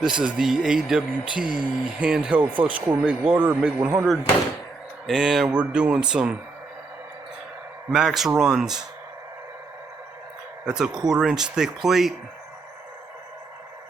This is the AWT handheld flux core MIG welder, MIG 100, and we're doing some max runs. That's a 1/4 inch thick plate.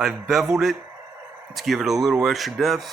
I've beveled it to give it a little extra depth.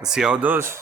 Let's see how it does.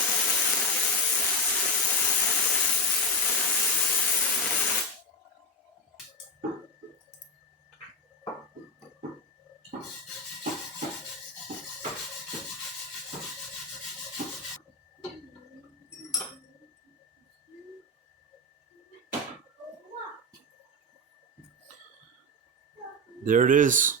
There it is,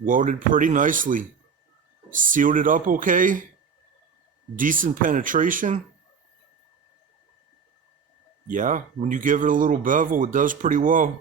welded pretty nicely, sealed it up okay, decent penetration. Yeah, when you give it a little bevel, it does pretty well.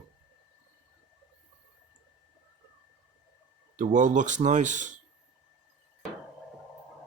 The weld looks nice.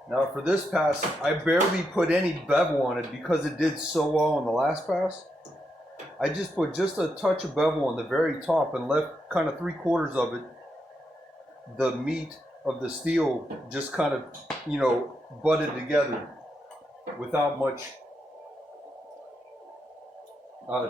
Now for this pass, I barely put any bevel on it because it did so well on the last pass. I just put just a touch of bevel on the very top and left kind of 3/4 of it, the meat of the steel just kind of, butted together without much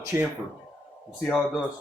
chamfer. You see how it does?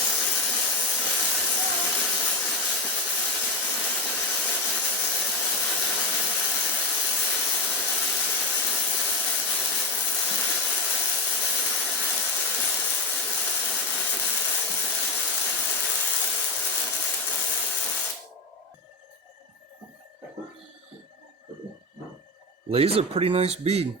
Lays a pretty nice bead.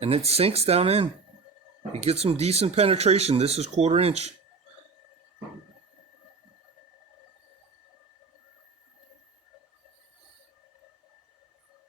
And it sinks down in. It gets some decent penetration. This is 1/4 inch.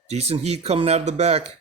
Decent heat coming out of the back.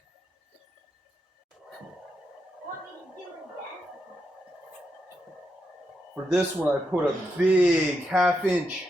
For this one, I put a big 1/2 inch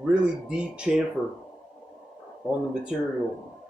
really deep chamfer on the material.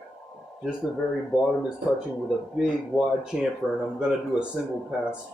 Just the very bottom is touching with a big wide chamfer, and I'm gonna do a single pass.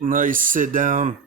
Nice sit down.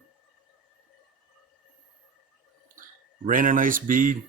Ran a nice bead.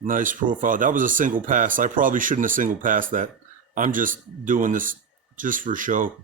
Nice profile. That was a single pass. I probably shouldn't have single passed that. I'm just doing this just for show.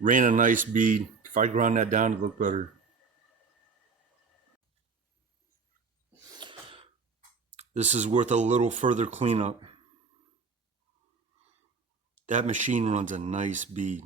Ran a nice bead. If I ground that down, it'd look better. This is worth a little further cleanup. That machine runs a nice bead.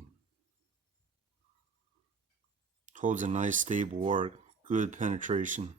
Holds a nice stable arc. Good penetration.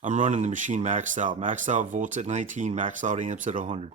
I'm running the machine maxed out. Maxed out volts at 19, maxed out amps at 100.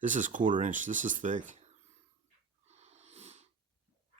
This is 1/4 inch. This is thick.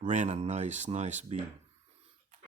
Ran a nice bead.